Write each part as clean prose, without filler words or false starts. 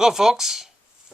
Hello folks,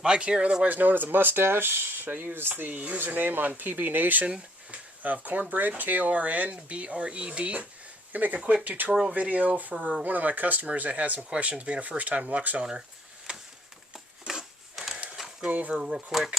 Mike here, otherwise known as the Mustache. I use the username on PB Nation of Cornbread, Kornbred. I'm going to make a quick tutorial video for one of my customers that had some questions being a first-time Luxe owner. Go over real quick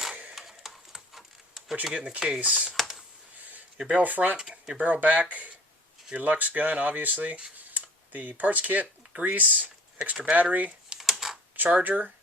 what you get in the case. Your barrel front, your barrel back, your Luxe gun obviously, the parts kit, grease, extra battery, charger,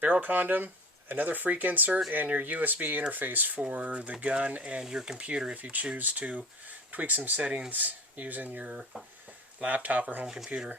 barrel condom, another freak insert, and your USB interface for the gun and your computer if you choose to tweak some settings using your laptop or home computer.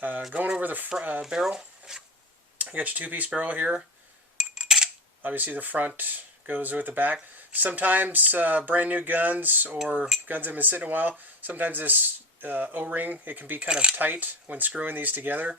Going over the barrel, you got your two-piece barrel here. Obviously the front goes with the back. Sometimes brand new guns or guns that have been sitting a while, sometimes this O-ring, it can be kind of tight when screwing these together.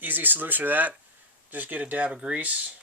Easy solution to that. Just get a dab of grease.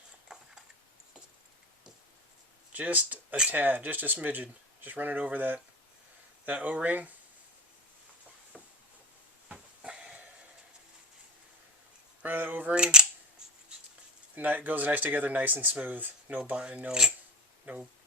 Just a tad, just a smidgen. Just run it over that O-ring. Run that O-ring. It goes nice together, nice and smooth. No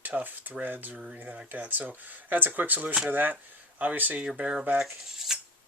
tough threads or anything like that. So that's a quick solution to that. Obviously your barrel back,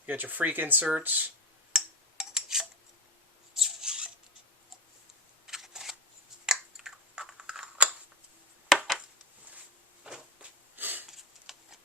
you got your freak inserts.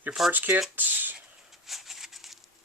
Your parts kit,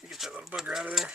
get that little bugger out of there.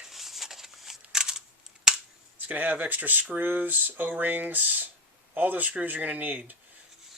It's going to have extra screws, O-rings, all the screws you're going to need.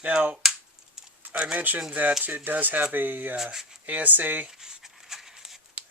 Now, I mentioned that it does have a ASA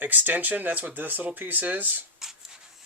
extension. That's what this little piece is.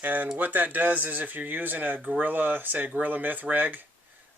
And what that does is if you're using a Gorilla, say a Gorilla Myth reg,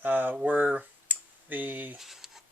where the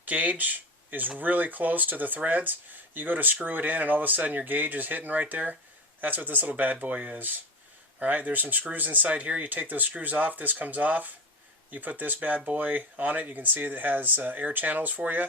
gauge is really close to the threads, you go to screw it in and all of a sudden your gauge is hitting right there. That's what this little bad boy is. Alright, there's some screws inside here. You take those screws off, this comes off. You put this bad boy on it. You can see that it has air channels for you.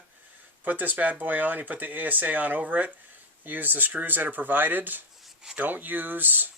Put this bad boy on, you put the ASA on over it. Use the screws that are provided. Don't use,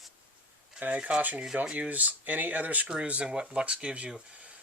and I caution you, don't use any other screws than what Luxe gives you.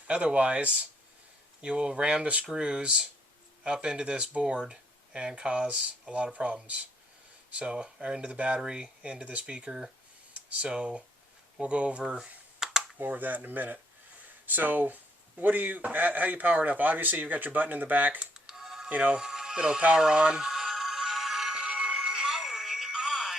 Otherwise, you will ram the screws up into this board and cause a lot of problems. So, or into the battery, into the speaker. So, we'll go over more of that in a minute. So, how do you power it up? Obviously, you've got your button in the back. You know, it'll power on.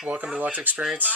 Welcome to Luxe Experience.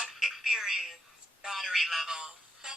Battery level 75%.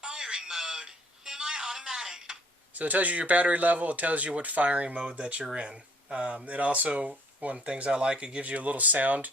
Firing mode semi-automatic. So it tells you your battery level, it tells you what firing mode that you're in. It also, one of the things I like, it gives you a little sound.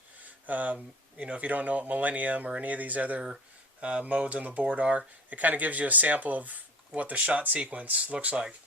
You know, if you don't know what Millennium or any of these other modes on the board are, it kind of gives you a sample of what the shot sequence looks like.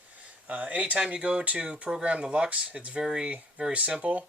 Anytime you go to program the Luxe, it's very, very simple.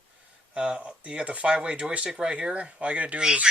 You got the 5-way joystick right here. All you got to do is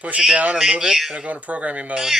push it down or move it, and it'll go into programming mode.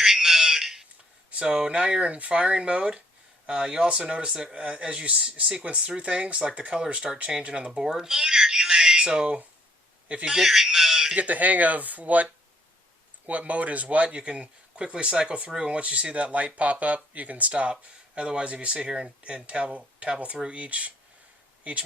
So now you're in firing mode. You also notice that as you sequence through things, like the colors start changing on the board. So if you get the hang of what mode is what, you can quickly cycle through, and once you see that light pop up, you can stop. Otherwise, if you sit here and tabble through each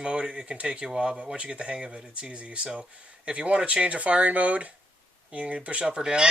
mode, it can take you a while, but once you get the hang of it, it's easy. So if you want to change a firing mode, you can push up or down.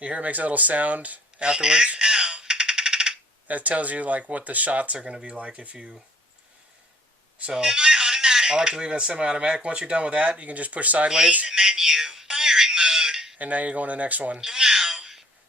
You hear it makes a little sound afterwards. That tells you like what the shots are going to be like if you. So I like to leave it semi-automatic. Once you're done with that, you can just push sideways. Firing mode. And now you're going to the next one. 12.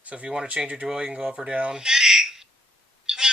So if you want to change your dual, you can go up or down. Setting 12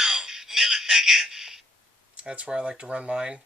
milliseconds. That's where I like to run mine.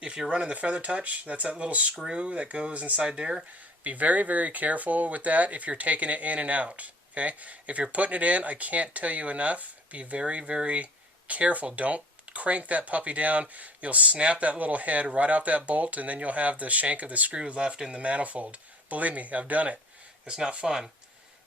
If you're running the feather touch, that's that little screw that goes inside there. Be very, very careful with that if you're taking it in and out. Okay? If you're putting it in, I can't tell you enough. Be very, very careful. Don't crank that puppy down. You'll snap that little head right off that bolt, and then you'll have the shank of the screw left in the manifold. Believe me, I've done it. It's not fun.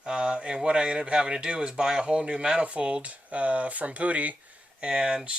And what I ended up having to do is buy a whole new manifold from Pooty, and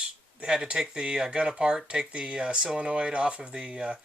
had to take the gun apart, take the solenoid off of the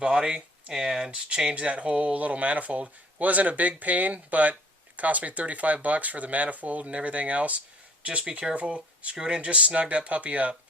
body, and change that whole little manifold. Wasn't a big pain, but it cost me 35 bucks for the manifold and everything else. Just be careful. Screw it in. Just snug that puppy up.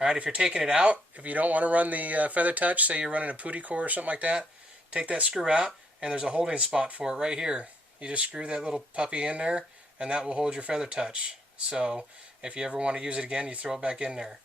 All right, if you're taking it out, if you don't want to run the feather touch, say you're running a pooty core or something like that, take that screw out, and there's a holding spot for it right here. You just screw that little puppy in there, and that will hold your feather touch. So if you ever want to use it again, you throw it back in there.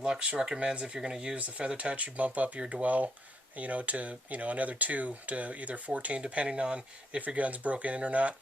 Luxe recommends if you're going to use the feather touch, you bump up your dwell, to another 2 to either 14, depending on if your gun's broken in or not.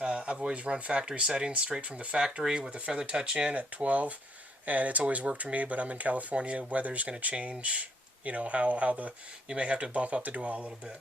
I've always run factory settings straight from the factory with the feather touch in at 12, and it's always worked for me. But I'm in California, weather's going to change. You may have to bump up the dwell a little bit.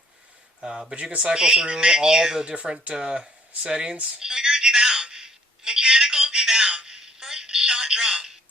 But you can cycle through all the different settings. Trigger debounce. Mechanical debounce. First shot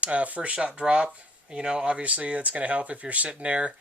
drop. First shot drop. Obviously it's going to help if you're sitting there.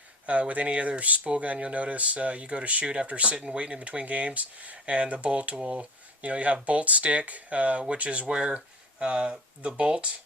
With any other spool gun, you'll notice you go to shoot after sitting, waiting in between games, and the bolt will, you have bolt stick, which is where the bolt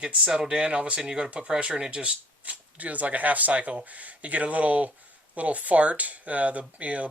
gets settled in. All of a sudden you go to put pressure and it just does like a half cycle. You get a little fart. The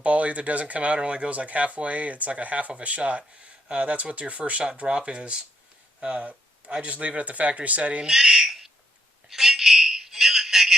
ball either doesn't come out or only goes like halfway. It's like a half of a shot. That's what your first shot drop is. I just leave it at the factory setting.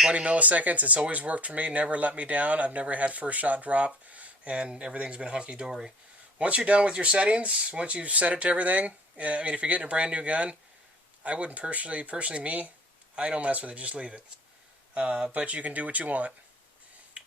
20 milliseconds. It's always worked for me. Never let me down. I've never had first shot drop, and everything's been hunky-dory. Once you're done with your settings, once you've set it to everything, if you're getting a brand new gun, I wouldn't personally me, I don't mess with it. Just leave it. But you can do what you want.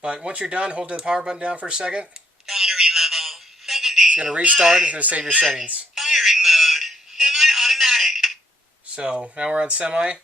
But once you're done, hold the power button down for a second. Battery level 70. It's going to restart. It's going to save your settings. Firing mode. Semi-automatic. So now we're on semi.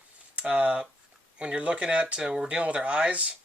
When you're looking at we're dealing with our eyes,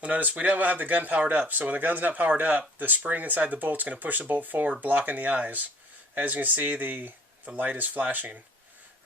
you'll notice we don't have the gun powered up. So when the gun's not powered up, the spring inside the bolt's going to push the bolt forward, blocking the eyes. As you can see, the light is flashing.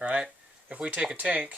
All right. If we take a tank,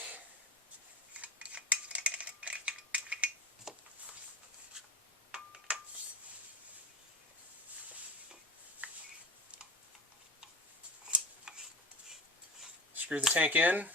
screw the tank in.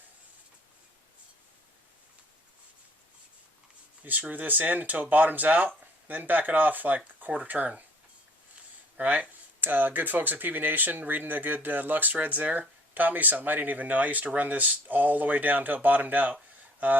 You screw this in until it bottoms out, then back it off like a quarter turn. Alright, good folks at PB Nation, reading the good Luxe threads there, taught me something I didn't even know. I used to run this all the way down until it bottomed out.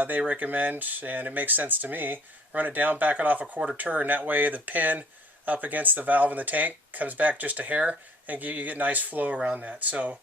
They recommend, and it makes sense to me, run it down, back it off a quarter turn. That way the pin up against the valve in the tank comes back just a hair, and you get nice flow around that. So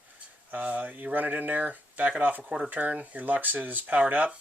you run it in there, back it off a quarter turn, your Luxe is powered up.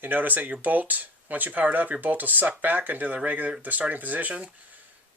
You notice that your bolt, once you power it up, your bolt will suck back into the starting position.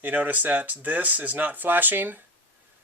You notice that this is not flashing,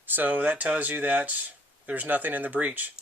so that tells you that there's nothing in the breech.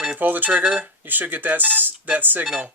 When you pull the trigger, you should get that signal.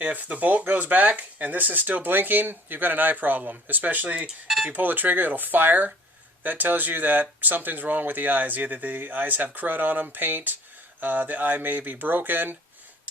If the bolt goes back and this is still blinking, you've got an eye problem. Especially if you pull the trigger, it'll fire. That tells you that something's wrong with the eyes. Either the eyes have crud on them, paint, the eye may be broken.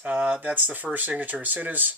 That's the first signature. As soon as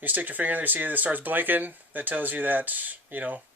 you stick your finger in there, see it starts blinking, that tells you that,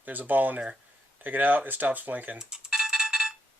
there's a ball in there. Take it out, it stops blinking.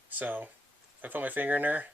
So, if I put my finger in there,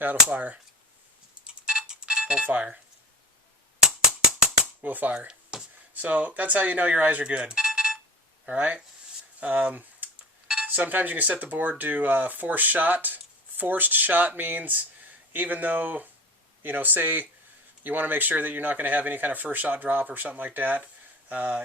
now it'll fire. Won't fire. Will fire. So, that's how you know your eyes are good. Alright? Sometimes you can set the board to forced shot. Forced shot means even though, say you want to make sure that you're not going to have any kind of first shot drop or something like that,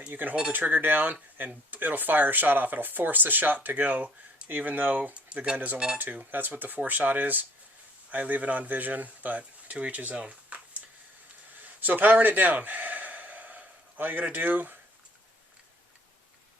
you can hold the trigger down and it'll fire a shot off. It'll force the shot to go even though the gun doesn't want to. That's what the forced shot is. I leave it on vision, but to each his own. So powering it down, all you got to do,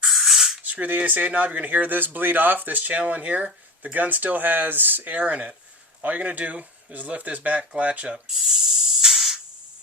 screw the ASA knob. You're going to hear this bleed off, this channel in here. The gun still has air in it. All you're going to do is lift this back latch up.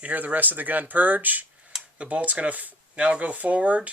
You hear the rest of the gun purge. The bolt's going to now go forward,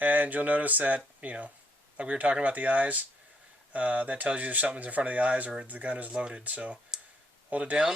and you'll notice that, like we were talking about the eyes, that tells you if something's in front of the eyes or the gun is loaded. So hold it down.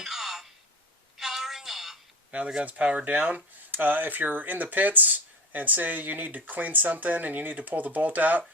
Powering off. Now the gun's powered down. If you're in the pits and say you need to clean something and you need to pull the bolt out,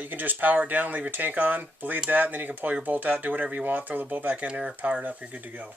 you can just power it down, leave your tank on, bleed that, and then you can pull your bolt out, do whatever you want, throw the bolt back in there, power it up, you're good to go.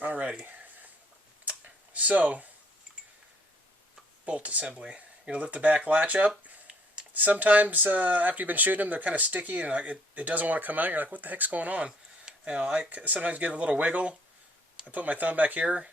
Alrighty. So, bolt assembly. You're going to lift the back latch up. Sometimes after you've been shooting them, they're kind of sticky and it doesn't want to come out. You're like, what the heck's going on? You know, I sometimes give it a little wiggle. I put my thumb back here,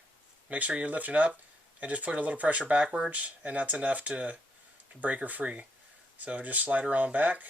make sure you're lifting up, and just put a little pressure backwards, and that's enough to break her free. So just slide her on back.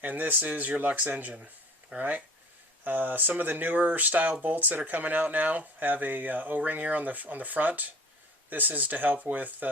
And this is your Luxe engine. Alright. Some of the newer style bolts that are coming out now have a O-ring here on the front. This is to help with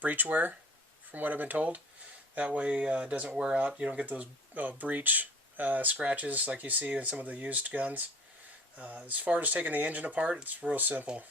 breech wear, from what I've been told. That way it doesn't wear out. You don't get those breech scratches like you see in some of the used guns. As far as taking the engine apart, it's real simple.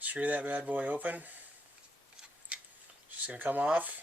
Screw that bad boy open. It's going to come off.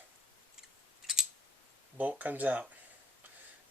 Bolt comes out.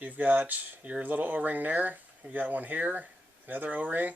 You've got your little O-ring there. You've got one here, another O-ring.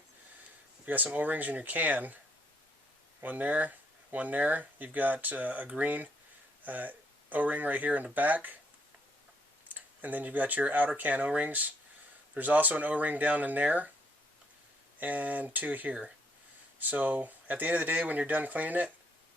You've got some O-rings in your can. One there, one there. You've got a green O-ring right here in the back. And then you've got your outer can O-rings. There's also an O-ring down in there. And two here. So at the end of the day, when you're done cleaning it,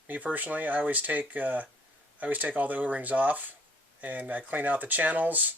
me personally, I always take all the O-rings off, and I clean out the channels,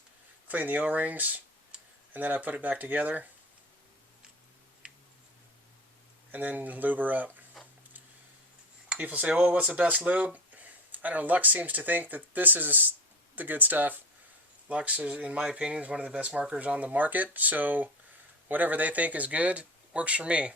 clean the O-rings, and then I put it back together, and then lube her up. People say, "Oh, what's the best lube?" I don't know. Luxe seems to think that this is the good stuff. Luxe is, in my opinion, is one of the best markers on the market. So whatever they think is good works for me.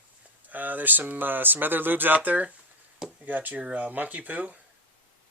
There's some other lubes out there. You got your monkey poo.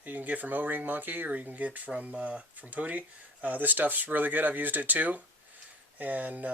You can get from O-Ring Monkey, or you can get from Pooty. This stuff's really good. I've used it too, and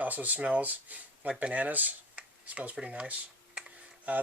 also smells like bananas. It smells pretty nice.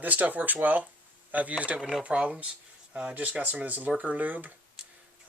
This stuff works well. I've used it with no problems. I just got some of this Lurker lube.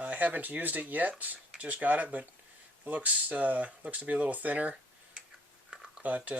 I haven't used it yet. Just got it, but it looks to be a little thinner. But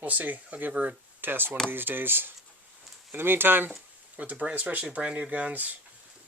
we'll see. I'll give her a test one of these days. In the meantime, with especially brand new guns,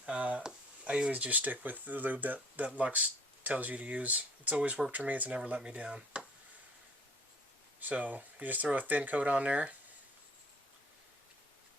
I always just stick with the lube that Luxe tells you to use. It's always worked for me. It's never let me down. So you just throw a thin coat on there.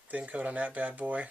Thin coat on that bad boy.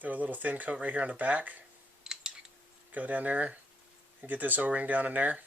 Throw a little thin coat right here on the back. Go down there and get this O-ring down in there.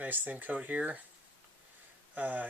Nice thin coat here.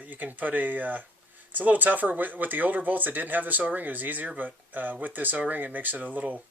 You can put it's a little tougher with the older bolts that didn't have this O-ring. It was easier, but with this O-ring it makes it a little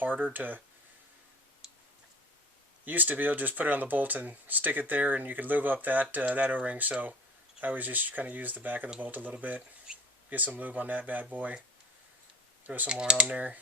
harder to. Used to be able to just put it on the bolt and stick it there, and you could lube up that O-ring. So I always just kind of use the back of the bolt a little bit. Get some lube on that bad boy. Throw some more on there.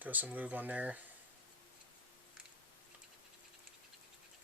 Throw some lube on there.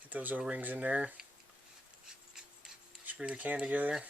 Get those O-rings in there. Screw the can together.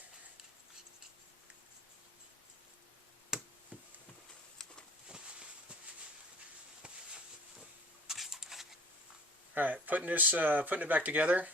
Alright, putting it back together.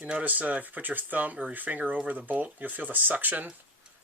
You notice if you put your thumb or your finger over the bolt, you'll feel the suction.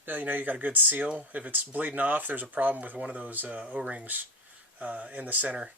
You know you got a good seal. If it's bleeding off, there's a problem with one of those O-rings in the center.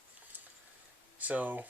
So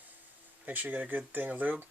make sure you got a good thing of lube.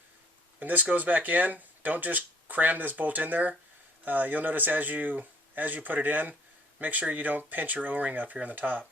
When this goes back in, don't just cram this bolt in there. You'll notice as you put it in, make sure you don't pinch your O-ring up here on the top.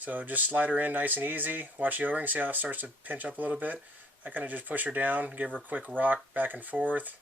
So just slide her in nice and easy. Watch the O-ring, see how it starts to pinch up a little bit. I kind of just push her down, give her a quick rock back and forth,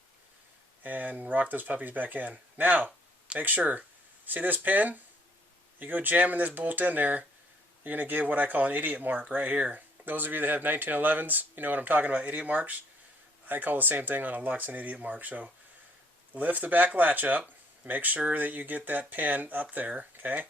and rock those puppies back in. Now, make sure, see this pin? You go jamming this bolt in there, you're going to give what I call an idiot mark right here. Those of you that have 1911s, you know what I'm talking about, idiot marks. I call the same thing on a Luxe an idiot mark. So lift the back latch up, make sure that you get that pin up there, okay?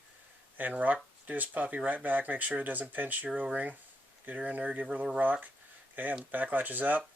And rock this puppy right back, make sure it doesn't pinch your O-ring. Get her in there, give her a little rock. Okay, and back latch is up.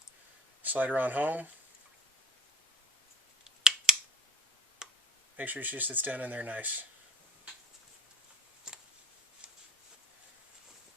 Slide her on home. Make sure she sits down in there nice.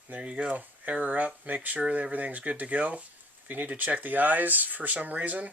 And there you go. Air her up, make sure that everything's good to go. If you need to check the eyes for some reason,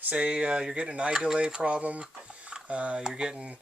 say you're getting an eye delay problem, you're getting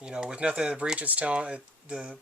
You know, with nothing in the breech, it's telling it, the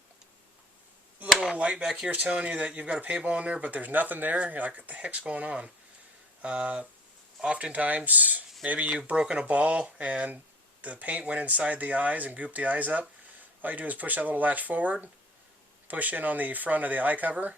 little light back here is telling you that you've got a paintball in there, but there's nothing there. You're like, what the heck's going on? Oftentimes, maybe you've broken a ball and the paint went inside the eyes and gooped the eyes up. All you do is push that little latch forward, push in on the front of the eye cover,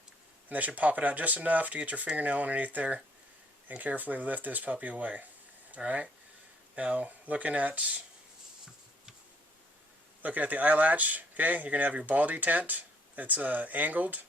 and that should pop it out just enough to get your fingernail underneath there and carefully lift this puppy away. Alright, now looking at the eye latch, okay, you're going to have your ball detent. It's angled,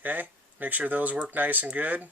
okay, make sure those work nice and good.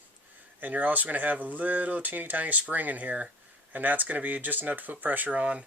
And you're also going to have a little teeny tiny spring in here, and that's going to be just enough to put pressure on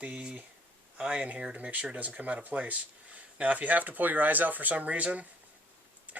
the eye in here to make sure it doesn't come out of place. Now if you have to pull your eyes out for some reason,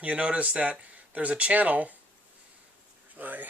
you notice that there's a channel, there's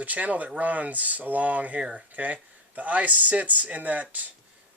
a channel that runs along here, okay? The eye sits in that,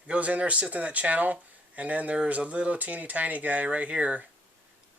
goes in there, sits in that channel, and then there's a little teeny tiny guy right here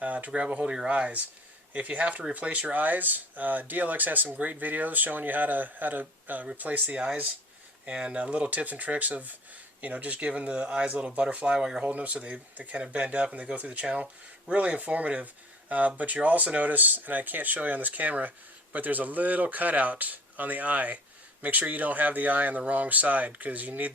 to grab a hold of your eyes. If you have to replace your eyes, DLX has some great videos showing you how to replace the eyes, and little tips and tricks of, you know, just giving the eyes a little butterfly while you're holding them so they kind of bend up and they go through the channel. Really informative. But you also notice, and I can't show you on this camera, but there's a little cutout on the eye. Make sure you don't have the eye on the wrong side, because you need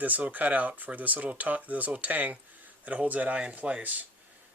this little cutout for this little tang that holds that eye in place.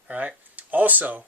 All right. Also,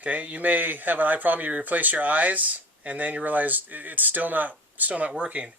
okay, you may have an eye problem. You replace your eyes, and then you realize it's still not working.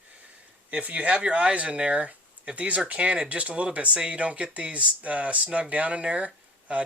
If you have your eyes in there, if these are canted just a little bit, say you don't get these snug down in there.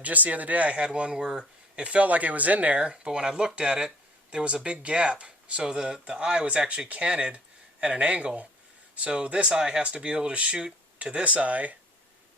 Just the other day, I had one where it felt like it was in there, but when I looked at it, there was a big gap. So the eye was actually canted at an angle. So this eye has to be able to shoot to this eye,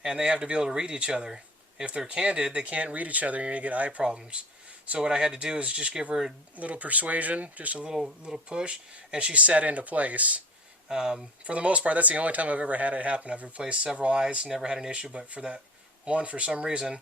and they have to be able to read each other. If they're canted, they can't read each other, and you're going to get eye problems. So what I had to do is just give her a little persuasion, just a little push, and she set into place. For the most part, that's the only time I've ever had it happen. I've replaced several eyes, never had an issue, but for that one, for some reason,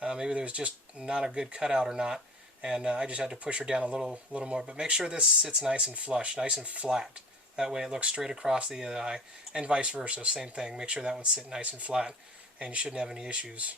maybe there was just not a good cutout or not, and I just had to push her down a little more. But make sure this sits nice and flush, nice and flat. That way it looks straight across the other eye, and vice versa, same thing. Make sure that one's sitting nice and flat, and you shouldn't have any issues.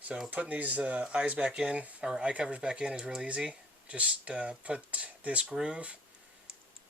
So putting these eyes back in, or eye covers back in, is really easy. Just put this groove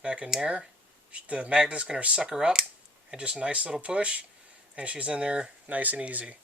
back in there. The magnet's going to suck her up, and just a nice little push, and she's in there nice and easy.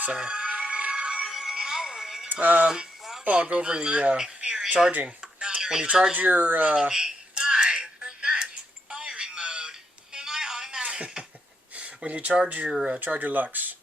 Sorry. Well, I'll go over the charging. When you charge your when you charge your Luxe,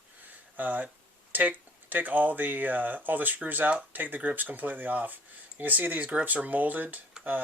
take all the screws out. Take the grips completely off. You can see these grips are molded.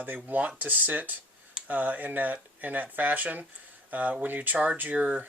They want to sit in that fashion. When you charge your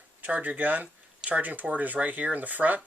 gun, charging port is right here in the front,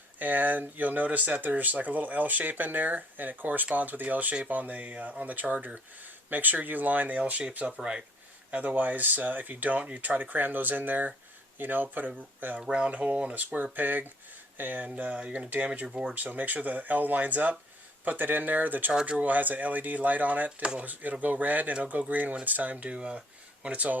and you'll notice that there's like a little L shape in there, and it corresponds with the L shape on the charger. Make sure you line the L shapes up right. Otherwise, if you don't, you try to cram those in there. You know, put a round hole and a square peg, and you're going to damage your board. So make sure the L lines up. Put that in there. The charger will has an LED light on it. It'll go red and it'll go green when it's time to when it's all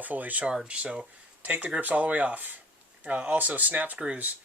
fully charged. So take the grips all the way off. Also, snap screws.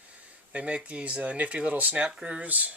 They make these nifty little snap screws.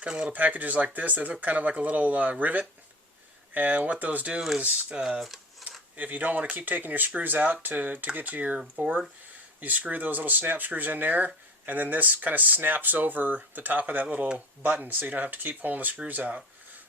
Kind of little packages like this. They look kind of like a little rivet. And what those do is, if you don't want to keep taking your screws out to get to your board, you screw those little snap screws in there, and then this kind of snaps over the top of that little button, so you don't have to keep pulling the screws out.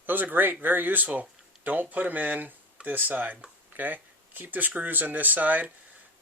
Those are great, very useful. Don't put them in this side, okay? Keep the screws in this side,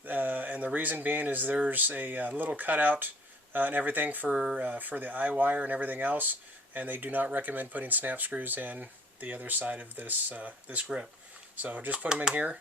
and the reason being is there's a little cutout and everything for the eye wire and everything else, and they do not recommend putting snap screws in the other side of this this grip. So just put them in here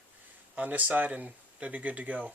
on this side, and they'll be good to go.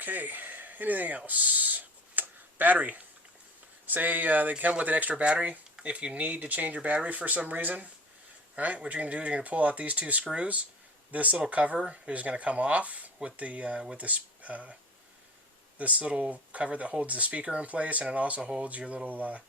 Okay, anything else? Battery. Say they come with an extra battery. If you need to change your battery for some reason, all right, what you're going to do is you're going to pull out these two screws. This little cover is going to come off with the this little cover that holds the speaker in place, and it also holds your little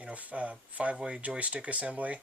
5-way joystick assembly.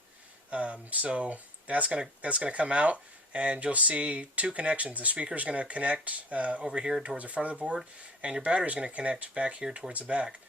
So that's gonna come out, and you'll see two connections. The speaker is going to connect over here towards the front of the board, and your battery is going to connect back here towards the back.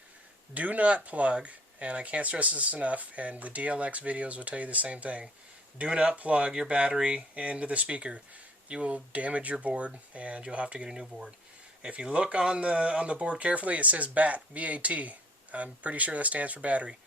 Do not plug, and I can't stress this enough, and the DLX videos will tell you the same thing. Do not plug your battery into the speaker. You will damage your board, and you'll have to get a new board. If you look on the board carefully, it says BAT, B-A-T. I'm pretty sure that stands for battery.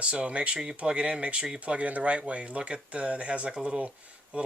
So make sure you plug it in. Make sure you plug it in the right way. Look at it has like a little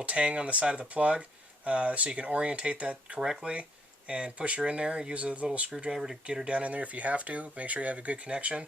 tang on the side of the plug, so you can orientate that correctly and push her in there. Use a little screwdriver to get her down in there if you have to. Make sure you have a good connection,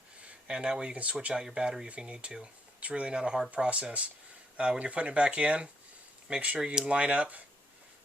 and that way you can switch out your battery if you need to. It's really not a hard process. When you're putting it back in, make sure you line up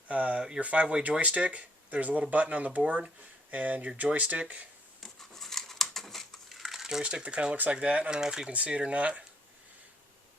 your 5-way joystick. There's a little button on the board, and your joystick that kind of looks like that. I don't know if you can see it or not.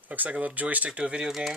Looks like a little joystick to a video game.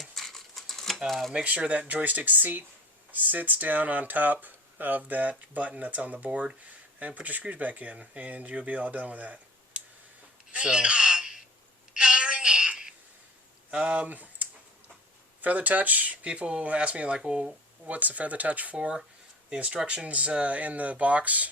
Make sure that joystick seat sits down on top of that button that's on the board, and put your screws back in, and you'll be all done with that. So, Powering off. Feather touch. People ask me like, well, what's the feather touch for? The instructions in the box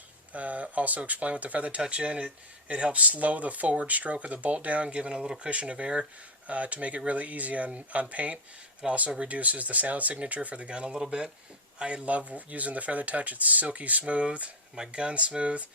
also explain what the feather touch is. It helps slow the forward stroke of the bolt down, giving a little cushion of air to make it really easy on paint. It also reduces the sound signature for the gun a little bit. I love using the feather touch. It's silky smooth. My gun's smooth.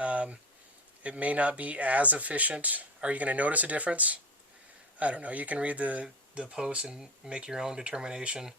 It may not be as efficient. Are you going to notice a difference? I don't know. You can read the post and make your own determination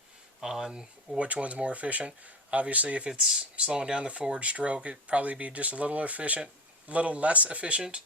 on which one's more efficient. Obviously, if it's slowing down the forward stroke, it'd probably be just a little less efficient.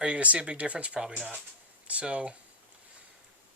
Are you going to see a big difference? Probably not. So,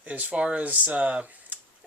as far as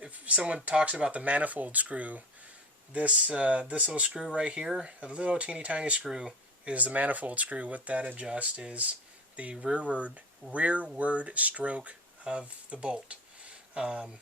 if someone talks about the manifold screw, this little screw right here, a little teeny tiny screw, is the manifold screw. What that adjusts is the rearward stroke of the bolt. 1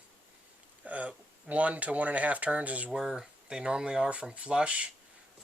to 1.5 turns is where they normally are from flush.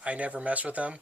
I never mess with them.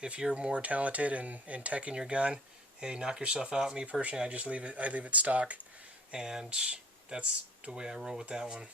If you're more talented in teching your gun, hey, knock yourself out. Me personally, I just leave it stock, and that's the way I roll with that one.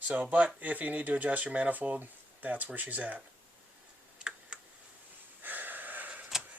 So, but if you need to adjust your manifold, that's where she's at.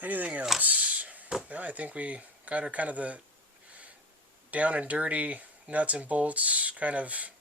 Anything else? No, I think we got her kind of the down and dirty nuts and bolts, kind of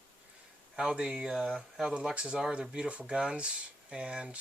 how the Luxes are. They're beautiful guns, and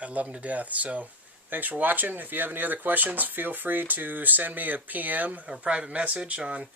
I love them to death. So thanks for watching. If you have any other questions, feel free to send me a PM or private message on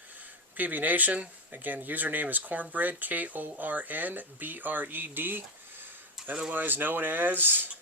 PB Nation. Again, username is Cornbread, Kornbred, otherwise known as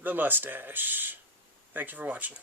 the Mustache. Thank you for watching.